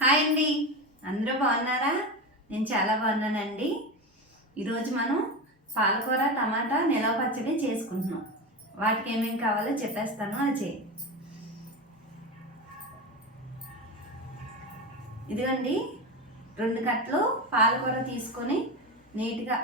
Hi అండి, అందరూ బాగున్నారా? నేను చాలా బాగున్నానండి. ఈరోజు మనం పాలకూర టమాటా నిలవ పచ్చడి చేసుకుంటున్నాం. వాటికి ఏమేమి కావాలో చెప్పేస్తాను, అది చేయి. ఇదిగోండి, 2 కట్టలు పాలకూర తీసుకొని నీట్గా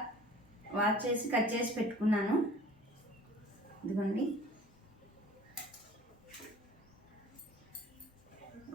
వాష్ చేసి కట్ చేసి పెట్టుకున్నాను. ఇదిగోండి,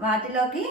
వాటిలోకి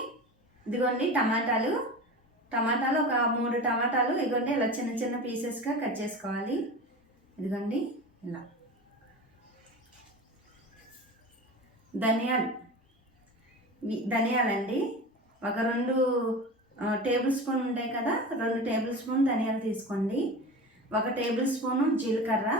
ఇదిగోండి టమాటాలు ఒక 3 టమాటాలు ఇదిగోండి ఇలా చిన్న చిన్న పీసెస్గా కట్ చేసుకోవాలి. ఇదిగోండి ఇలా ధనియాలండి ఒక 2 టేబుల్ స్పూన్ ఉంటాయి కదా, 2 టేబుల్ స్పూన్ ధనియాలు తీసుకోండి. 1 టేబుల్ స్పూను జీలకర్ర,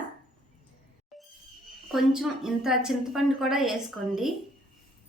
కొంచెం ఇంత చింతపండు కూడా వేసుకోండి.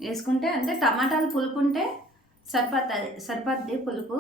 వేసుకుంటే అంటే టమాటాలు పులుపు ఉంటే సరిపోద్ది పులుపు.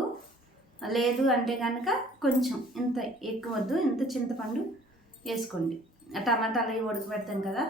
లేదు అంటే కనుక కొంచెం ఇంత ఎక్కువ వద్దు, ఇంత చింతపండు వేసుకోండి. టమాటాలు అవి ఉడకబెడతాం కదా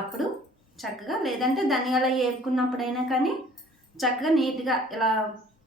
అప్పుడు చక్కగా, లేదంటే ధనియాలు అవి వేపుకున్నప్పుడైనా కానీ చక్కగా నీట్గా ఇలా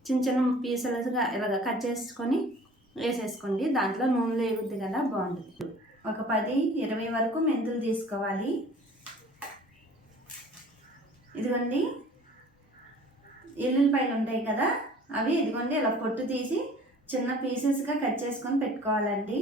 చిన్న చిన్న పీసులుగా ఇలాగ కట్ చేసుకొని వేసేసుకోండి. దాంట్లో నూనె వేగుద్ది కదా, బాగుంటుంది. ఒక 10-20 వరకు మెంతులు తీసుకోవాలి. ఇదిగోండి ఎల్లుల్లిపాయలు ఉంటాయి కదా, అవి ఇదిగోండి ఇలా పొట్టు తీసి చిన్న పీసెస్గా కట్ చేసుకొని పెట్టుకోవాలండి.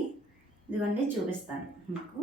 ఇదిగోండి చూపిస్తాను మీకు.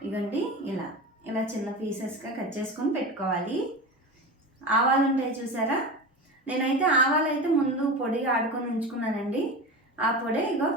ఇదిగోండి ఇలా చిన్న పీసెస్గా కట్ చేసుకొని పెట్టుకోవాలి. ఆవాలు ఉంటాయి చూసారా, నేనైతే ఆవాలు అయితే ముందు పొడి ఆడుకొని ఉంచుకున్నానండి. ఆ పొడి ఇగో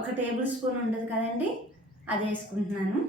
1 టేబుల్ స్పూన్ ఉంటుంది కదండి, అది వేసుకుంటున్నాను.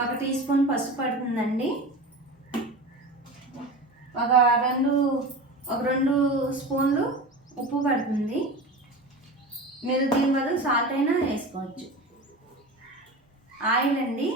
1 టీ స్పూన్ పసుపు పడుతుందండి. ఒక రెండు స్పూన్లు ఉప్పు పడుతుంది. మీరు దీని బదులు సాల్ట్ అయినా వేసుకోవచ్చు. ఆయిల్ అండి,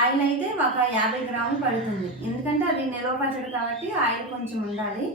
ఆయిల్ అయితే ఒక 50 గ్రాములు పడుతుంది. ఎందుకంటే అది నిలవ పచ్చడి కాబట్టి ఆయిల్ కొంచెం ఉండాలి.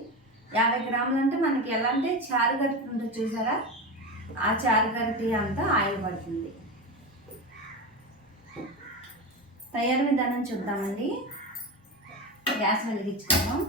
50 గ్రాములు అంటే మనకి ఎలా అంటే చారు గరిటె ఉంటుంది చూసారా, ఆ చారు గరిటె అంతా ఆయిల్ పడుతుంది. తయారు విధానం చూద్దామండి. గ్యాస్ వెలిగించుకుందాం.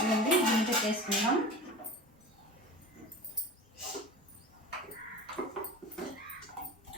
ఇదండి గింజ చేసుకుందాం.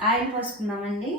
ఆయిల్ పోసుకుందామండి.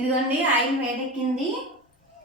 ఇదిగోండి ఆయిల్ వేడెక్కింది.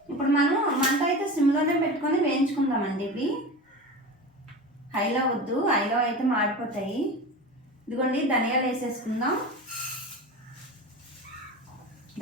ఇప్పుడు మనం మంట అయితే సిమ్లోనే పెట్టుకొని వేయించుకుందామండి. ఇవి హైలో వద్దు, హైలో అయితే మాడిపోతాయి. ఇదిగోండి ధనియాలు వేసేసుకుందాం.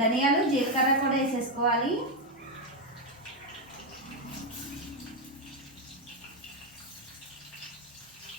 ధనియాలు జీలకర్ర కూడా వేసేసుకోవాలి.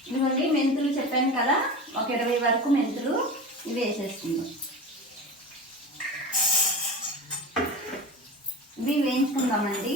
ఇదిగోండి మెంతులు చెప్పాను కదా, ఒక 20 వరకు మెంతులు ఇవి వేసేసుకుందాం. ఇవి వేయించుకుందామండి.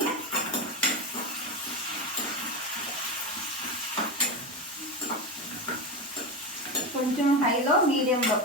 కొంచెం హైలో మీడియంలో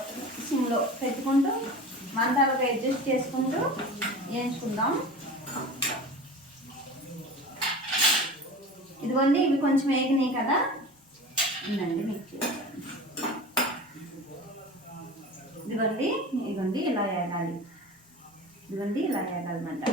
సిమ్లో పెట్టుకుంటూ మందాలకు అడ్జస్ట్ చేసుకుంటూ వేయించుకుందాం. ఇదిగోండి ఇవి కొంచెం వేగినాయి కదా, ఉందండి మీకు ఇదిగోండి ఇలా వేయాలి. ఇదిగోండి ఇలా వేయాలన్నమాట,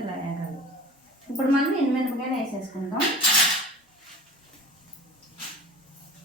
ఇలా వేయాలి. ఇప్పుడు మనం ఎండుమిరపకాయలు వేసేసుకుందాం.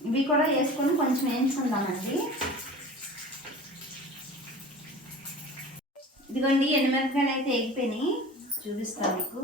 ఇవి కూడా వేసుకొని కొంచెం వేయించుకుందామండి. ఇదిగోండి ఎండుమిరపకాయలు అయితే వేగిపోయినాయి, చూపిస్తాను మీకు.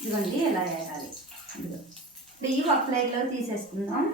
ఇదిగోండి ఇలా వేయాలి. ఇవి ఒక ప్లేట్లో తీసేసుకుందాం.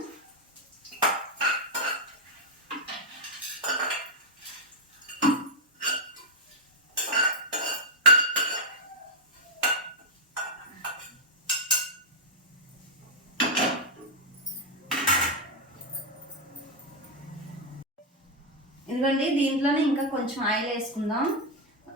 ఇదిగోండి దీంట్లోనే ఇంకా కొంచెం ఆయిల్ వేసుకుందాం.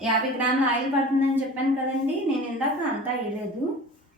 50 గ్రాముల ఆయిల్ పడుతుందని చెప్పాను కదండి, నేను ఇందాక అంతా వేయలేదు,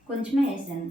కొంచెమే వేసాను.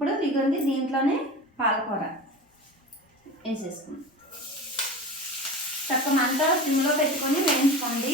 ఇప్పుడు ఇదిగోండి దీంట్లోనే పాలకూర వేసేసుకుందాం. చక్కగా మంట సిమ్లో పెట్టుకొని వేయించుకోండి.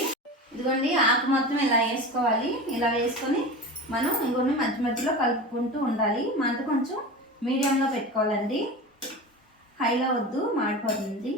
ఇదిగోండి ఆకు మొత్తం ఇలా వేసుకోవాలి. ఇలా వేసుకొని మనం ఇంకొన్ని మధ్య మధ్యలో కలుపుకుంటూ ఉండాలి. మంట కొంచెం మీడియంలో పెట్టుకోవాలండి, హైలో వద్దు, మాడిపోతుంది.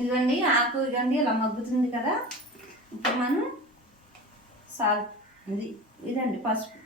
ఇదిగోండి ఆకు ఇదిగోండి ఇలా మగ్గుతుంది కదా. ఇప్పుడు మనం సాల్ట్ ఇదండి పసుపు,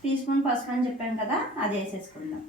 టీ స్పూన్ పసుపు అని చెప్పాను కదా, అది వేసేసుకుందాం.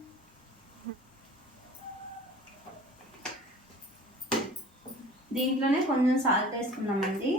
దీంట్లోనే కొంచెం సాల్ట్ వేసుకున్నామండి.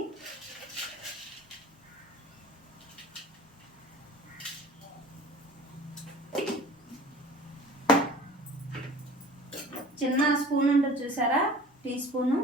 చిన్న స్పూన్ ఉంటుంది చూసారా, టీ స్పూను,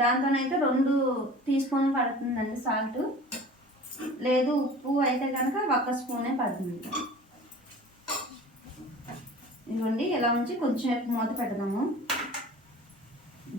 దాంతోనైతే 2 టీ స్పూన్లు పడుతుందండి సాల్ట్. లేదు ఉప్పు అయితే కనుక 1 స్పూనే పడుతుంది. ఇదిగోండి ఇలా ఉంచి కొంచెం మూత పెడదాము.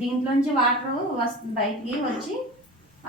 దీంట్లోంచి వాటర్ బయటికి వచ్చి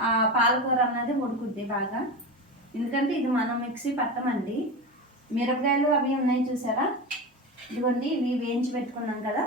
ఆ పాలకూర అన్నది ఉడుకుద్ది బాగా. ఎందుకంటే ఇది మనం మిక్సీ పట్టమండి. మిరపకాయలు అవి ఉన్నాయి చూసారా, ఇదిగోండి ఇవి వేయించి పెట్టుకున్నాం కదా,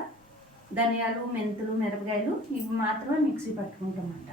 ధనియాలు, మెంతులు, మిరపకాయలు, ఇవి మాత్రమే మిక్సీ పట్టుకుంటామంట.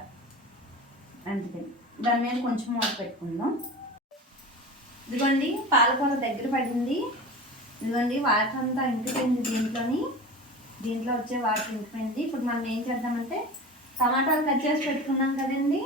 అందుకని దాని మీద కొంచెం మూత పెట్టుకుందాం. ఇదిగోండి పాలకూర దగ్గర పడింది. ఇదిగోండి వాటర్ అంతా ఇంకిపోయింది, దీంట్లో వచ్చే వాటర్ ఇంకిపోయింది. ఇప్పుడు మనం ఏం చేద్దామంటే టమాటాలు కట్ చేసి పెట్టుకున్నాం కదండి,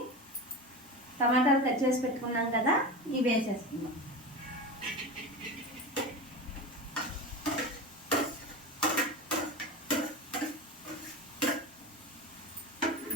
ఇవి వేసేసుకుందాం.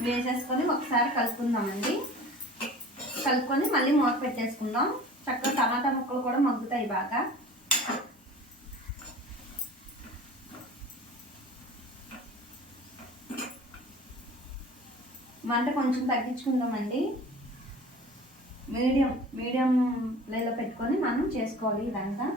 వేసేసుకొని ఒకసారి కలుపుకుందామండి. కలుపుకొని మళ్ళీ మూత పెట్టేసుకుందాం. చక్కగా టమాటా ముక్కలు కూడా మగ్గుతాయి బాగా. మంట కొంచెం తగ్గించుకుందామండి. మీడియం ఫ్లేమ్లో పెట్టుకొని మనం చేసుకోవాలి ఇదంతా.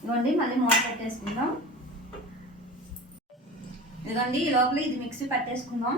ఇదిగోండి మళ్ళీ మూత పెట్టేసుకుందాం. ఇదిగోండి ఈ లోపల ఇది మిక్సీ పట్టేసుకుందాం.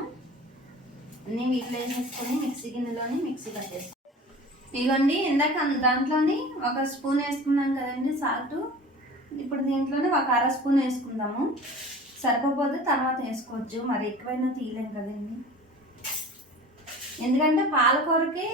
అన్నీ వీటిలో వేసేసుకొని మిక్సీ గిన్నెలోని మిక్సీ పట్టేసుకుందాం. ఇదిగోండి ఇందాక దాంట్లోని 1 స్పూన్ వేసుకున్నాం కదండి సాల్ట్. ఇప్పుడు దీంట్లోనే 1/2 స్పూన్ వేసుకుందాము. సరిపోతే తర్వాత వేసుకోవచ్చు, మరి ఎక్కువైనా తీయలేం కదండి. ఎందుకంటే పాలకూరకి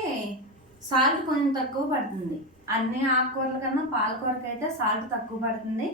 సాల్ట్ కొంచెం తక్కువ పడుతుంది. అన్ని ఆకుకూరల కన్నా పాలకూరకి అయితే సాల్ట్ తక్కువ పడుతుంది.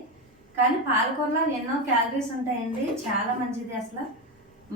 కానీ పాలకూరలో ఎన్నో క్యాలరీస్ ఉంటాయండి, చాలా మంచిది. అసలు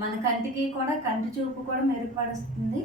మన కంటికి కూడా, కంటి చూపు కూడా మెరుగుపరుస్తుంది.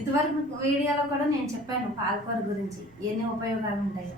ఇదివరకు వీడియోలో కూడా నేను చెప్పాను పాలకూర గురించి ఎన్ని ఉపయోగాలు ఉంటాయో.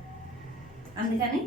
అందుకని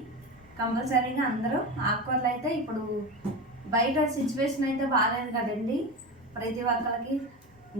కంపల్సరీగా అందరూ ఆకుకూరలు అయితే, ఇప్పుడు బయట సిచ్యువేషన్ అయితే బాగాలేదు కదండి, ప్రతి ఒక్కరికి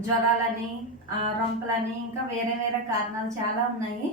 జ్వరాలని, రొంపలని, ఇంకా వేరే కారణాలు చాలా ఉన్నాయి.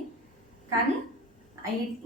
కానీ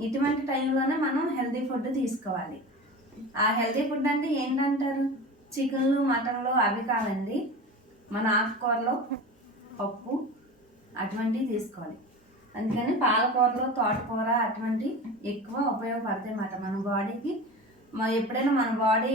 ఇటువంటి టైంలోనే మనం హెల్తీ ఫుడ్ తీసుకోవాలి. ఆ హెల్తీ ఫుడ్ అంటే ఏంటంటారు, చికెన్లు, మటన్లు అవి కాదండి, మన ఆకుకూరలో పప్పు అటువంటివి తీసుకోవాలి. అందుకని పాలకూరలో తోటకూర అటువంటి ఎక్కువ ఉపయోగపడతాయి అన్నమాట మన బాడీకి. ఎప్పుడైనా మన బాడీ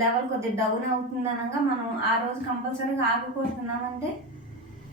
లెవెల్ కొద్దిగా డౌన్ అవుతుంది అనగా మనం ఆ రోజు కంపల్సరీగా ఆకుకూర తిన్నామంటే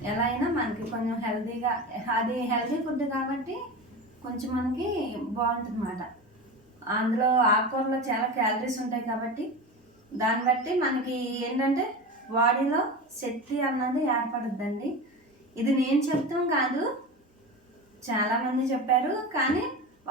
ఎలా అయినా మనకి కొంచెం హెల్తీగా, అది హెల్తీ ఫుడ్ కాబట్టి కొంచెం మనకి బాగుంటుంది అన్నమాట. అందులో ఆకుకూరలో చాలా క్యాలరీస్ ఉంటాయి కాబట్టి దాన్ని బట్టి మనకి ఏంటంటే బాడీలో శక్తి అన్నది ఏర్పడుద్దండి. ఇది నేను చెప్తాం కాదు, చాలామంది చెప్పారు. కానీ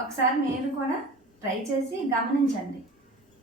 ఒకసారి మీరు కూడా ట్రై చేసి గమనించండి,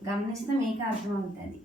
గమనిస్తే మీకు అర్థమవుతుంది.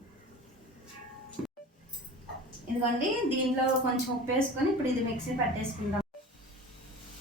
ఇదిగోండి దీంట్లో కొంచెం ఉప్పు వేసుకొని ఇప్పుడు ఇది మిక్సీ పట్టేసుకుందాం.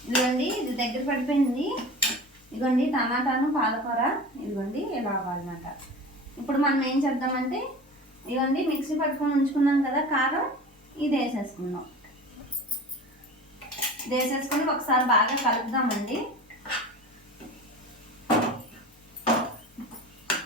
ఇదిగోండి ఇది దగ్గర పడిపోయింది. ఇదిగోండి టమాటాను పాలకూర ఇదిగోండి ఇలా అవ్వాలన్నమాట. ఇప్పుడు మనం ఏం చేద్దామంటే ఇదిగోండి మిక్సీ పట్టుకొని ఉంచుకున్నాం కదా కారం, ఇది వేసేసుకుందాం. ఇది వేసేసుకొని ఒకసారి బాగా కలుపుదామండి.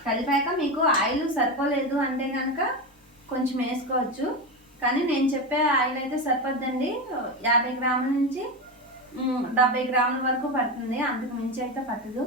కలిపాక మీకు ఆయిల్ సరిపోలేదు అంటే కనుక కొంచెం వేసుకోవచ్చు. కానీ నేను చెప్పే ఆయిల్ అయితే సరిపోద్దండి. 50 గ్రాముల నుంచి 70 గ్రాముల వరకు పడుతుంది, అందుకు మించి అయితే పట్టదు.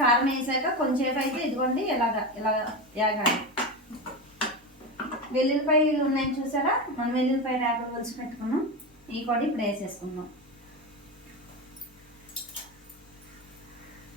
కారం వేసాక కొంచెంసేపు అయితే ఇదిగోండి ఇలా యాగాలి. వెల్లుల్లిపాయలు ఉన్నాయి చూసారా, మనం వెల్లుల్లిపాయ రేపలు ఒలిచి పెట్టుకున్నాం. ఈ కూడా ఇప్పుడు వేసేసుకుందాం.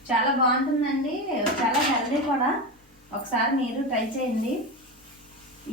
చాలా బాగుంటుందండి, చాలా హెల్దీ కూడా. ఒకసారి మీరు ట్రై చేయండి.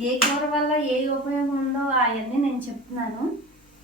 ఏ కూర వల్ల ఏ ఉపయోగం ఉందో అవన్నీ నేను చెప్తున్నాను,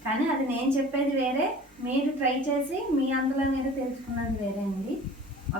కానీ అది నేను చెప్పేది వేరే, మీరు ట్రై చేసి మీ అందులో మీరు తెలుసుకున్నది వేరే అండి.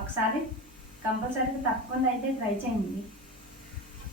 ఒకసారి కంపల్సరీగా తప్పకుండా అయితే ట్రై చేయండి.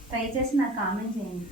ట్రై చేసి నాకు కామెంట్ చేయండి.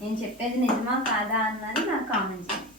నేను చెప్పేది నిజమా కాదా అన్నది నాకు కామెంట్ చేయండి.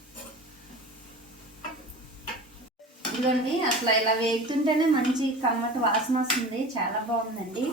ఇదిగోండి, అసలు ఇలా వేగుతుంటేనే మంచి కమ్మటి వాసన వస్తుంది, చాలా బాగుందండి.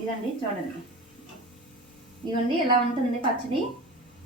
ఇదండి చూడండి, ఇదిగోండి ఇలా ఉంటుంది పచ్చడి.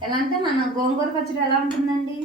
ఎలా అంటే మన గోంగూర పచ్చడి ఎలా ఉంటుందండి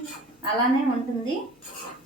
అలానే ఉంటుంది,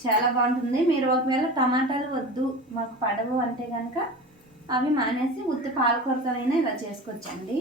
చాలా బాగుంటుంది. మీరు ఒకవేళ టమాటాలు వద్దు మాకు పడవు అంటే కనుక అవి మానేసి ఉత్తి పాలకూరతోనైనా ఇలా చేసుకోవచ్చండి.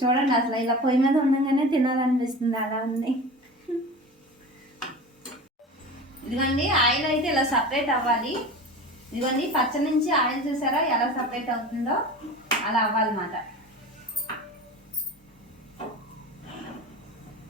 చూడండి, అసలు ఇలా పొయ్యి మీద ఉండగానే తినాలనిపిస్తుంది, అలా ఉంది. ఇదిగోండి, ఆయిల్ అయితే ఇలా సపరేట్ అవ్వాలి. ఇదిగోండి, పచ్చడి నుంచి ఆయిల్ చూసారా ఎలా సపరేట్ అవుతుందో, అలా అవ్వాలన్నమాట.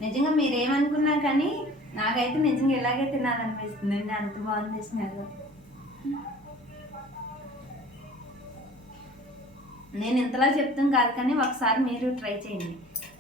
నిజంగా మీరేమనుకున్నా కానీ నాకైతే నిజంగా ఇలాగే తినాలనిపిస్తుంది అండి, అంత బాగుంది స్మెల్. నేను ఇంతలా చెప్తాను కాదు, కానీ ఒకసారి మీరు ట్రై చేయండి.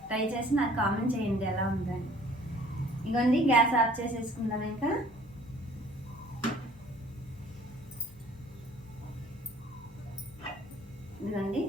ట్రై చేసి నాకు కామెంట్ చేయండి ఎలా ఉందని. ఇదిగోండి, గ్యాస్ ఆఫ్ చేసేసుకుందాం. ఇంకా ఇదిగోండి,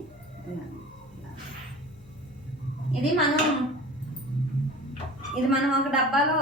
ఇది మనం ఒక డబ్బాలో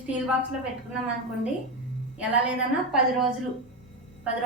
స్టీల్ బాక్స్లో పెట్టుకున్నాం అనుకోండి, ఎలా లేదన్నా 10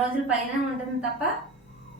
రోజులు పైన ఉంటుంది తప్ప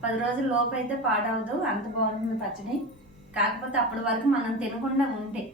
10 రోజుల లోపు అయితే పాడవదు, అంత బాగుంటుంది పచ్చడి. కాకపోతే అప్పటి వరకు మనం తినకుండా ఉంటే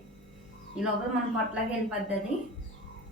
ఈ లోపల మన పొట్టలాగా వెళ్ళిపోద్ది అది.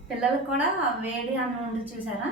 పిల్లలకు కూడా వేడి అన్నం ఉండి చూసారా,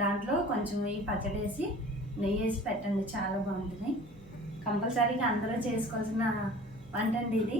దాంట్లో కొంచెం ఈ పచ్చడి వేసి నెయ్యి వేసి పెట్టండి, చాలా బాగుంటుంది. కంపల్సరీగా అందరూ చేసుకోవాల్సిన వంట అండి ఇది.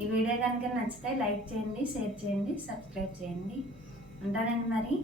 ఈ వీడియో కనుక నచ్చితే లైక్ చేయండి, షేర్ చేయండి, సబ్స్క్రైబ్ చేయండి. ఉంటానండి మరి,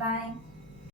బాయ్.